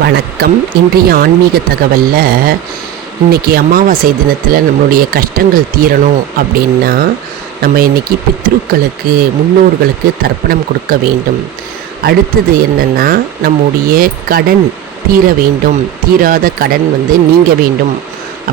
வணக்கம். இன்றைய ஆன்மீக தகவலில் இன்றைக்கி அமாவாசை தினத்தில் நம்மளுடைய கஷ்டங்கள் தீரணும் அப்படின்னா நம்ம இன்றைக்கி பித்ருக்களுக்கு முன்னோர்களுக்கு தர்ப்பணம் கொடுக்க வேண்டும். அடுத்தது என்னென்னா நம்முடைய கடன் தீர வேண்டும். தீராத கடன் நீங்க வேண்டும்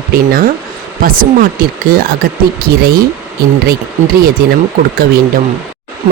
அப்படின்னா பசுமாட்டிற்கு அகத்திக்கீரை இன்றைய தினம் கொடுக்க வேண்டும்.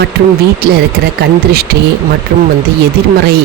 மற்றும் வீட்டில் இருக்கிற கண் திருஷ்டி மற்றும் எதிர்மறை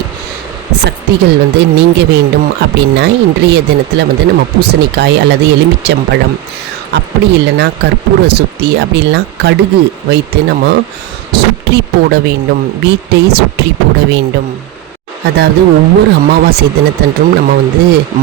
சக்திகள் நீங்க வேண்டும் அப்படின்னா இன்றைய தினத்தில் நம்ம பூசணிக்காய் அல்லது எலுமிச்சம்பழம், அப்படி இல்லைன்னா கற்பூர சுத்தி, அப்படி இல்லைனா கடுகு வைத்து நம்ம சுற்றி போட வேண்டும். வீட்டை சுற்றி போட வேண்டும். அதாவது ஒவ்வொரு அமாவாசை தினத்தன்றும் நம்ம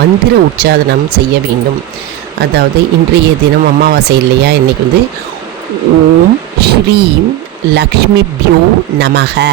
மந்திர உச்சாரணம் செய்ய வேண்டும். அதாவது இன்றைய தினம் அமாவாசை இல்லையா, இன்றைக்கி ஓம் ஸ்ரீம் லக்ஷ்மிப்யோ நமக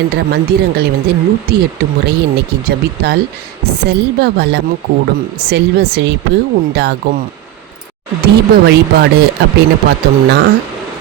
என்ற மந்திரங்களை 108 முறை இன்றைக்கி ஜபித்தால் செல்வ வளம் கூடும், செல்வ செழிப்பு உண்டாகும். தீப வழிபாடு அப்படின்னு பார்த்தோம்னா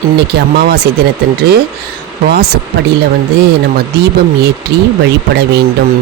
இன்றைக்கி அமாவாசை தினத்தன்று வாசப்படியில் நம்ம தீபம் ஏற்றி வழிபட வேண்டும்.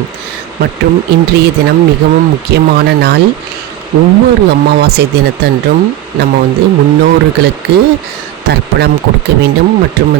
மற்றும் இன்றைய தினம் மிகவும் முக்கியமான நாள். ஒவ்வொரு அமாவாசை தினத்தன்றும் நம்ம முன்னோர்களுக்கு தர்ப்பணம் கொடுக்க வேண்டும். மற்றும்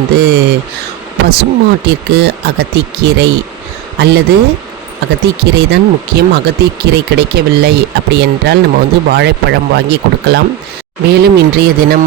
பசுமாட்டிற்கு அகத்திக்கீரை அல்லது அகத்திக்கீரை தான் முக்கியம். அகத்திக்கீரை கிடைக்கவில்லை அப்படி என்றால் நம்ம வாழைப்பழம் வாங்கி கொடுக்கலாம். மேலும் இன்றைய தினம்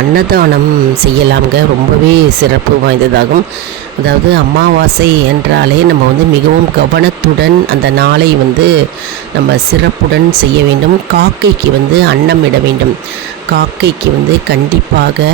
அன்னதானம் செய்யலாங்க. ரொம்பவே சிறப்பு வாய்ந்ததாகும். அதாவது அமாவாசை என்றாலே நம்ம மிகவும் கவனத்துடன் அந்த நாளை நம்ம சிறப்புடன் செய்ய வேண்டும். காக்கைக்கு அன்னம் இட வேண்டும். காக்கைக்கு கண்டிப்பாக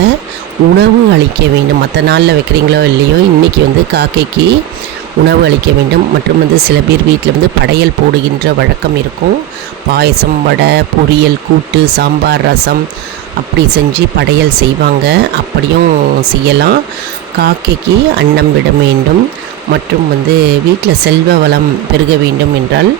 உணவு அளிக்க வேண்டும். மற்ற நாளில் வைக்கிறீங்களோ இல்லையோ, இன்றைக்கி காக்கைக்கு உணவு அளிக்க வேண்டும். மற்றும் சில பேர் வீட்டில் படையல் போடுகின்ற வழக்கம் இருக்கும். பாயசம், வடை, பொரியல், கூட்டு, சாம்பார், ரசம் அப்படி செஞ்சு படையல் செய்வாங்க. அப்படியும் செய்யலாம். காக்கைக்கு அன்னம் விட வேண்டும். மற்றும் வீட்டில் செல்வ வளம் பெருக வேண்டும் என்றால்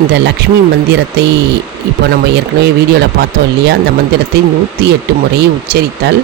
இந்த லக்ஷ்மி மந்திரத்தை இப்போ நம்ம ஏற்கனவே வீடியோவில் பார்த்தோம் இல்லையா, அந்த மந்திரத்தை 108 முறை உச்சரித்தால்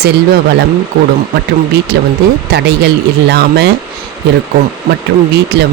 செல்வ வளம் கூடும். மற்றும் வீட்டில் தடைகள் இல்லாமல் இருக்கும். மற்றும் வீட்டில்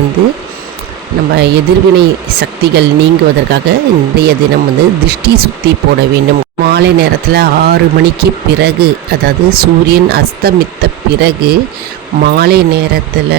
நம்ம எதிர்வினை சக்திகள் நீங்குவதற்காக இன்றைய தினம் திருஷ்டி சுத்தி போட வேண்டும். மாலை நேரத்தில் 6 மணிக்கு பிறகு, அதாவது சூரியன் அஸ்தமித்த பிறகு மாலை நேரத்தில்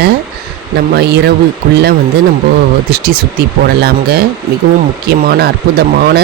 நம்ம இரவுக்குள்ளே நம்ம திருஷ்டி சுத்தி போடலாங்க. மிகவும் முக்கியமான அற்புதமான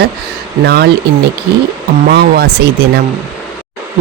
நாள் இன்னைக்கு அமாவாசை தினம்.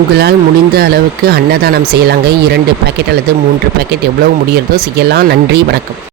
உங்களால் முடிந்த அளவுக்கு அன்னதானம் செய்யலாங்க. 2 பாக்கெட் அல்லது 3 பாக்கெட் எவ்வளவு முடிகிறதோ செய்யலாம். நன்றி, வணக்கம்.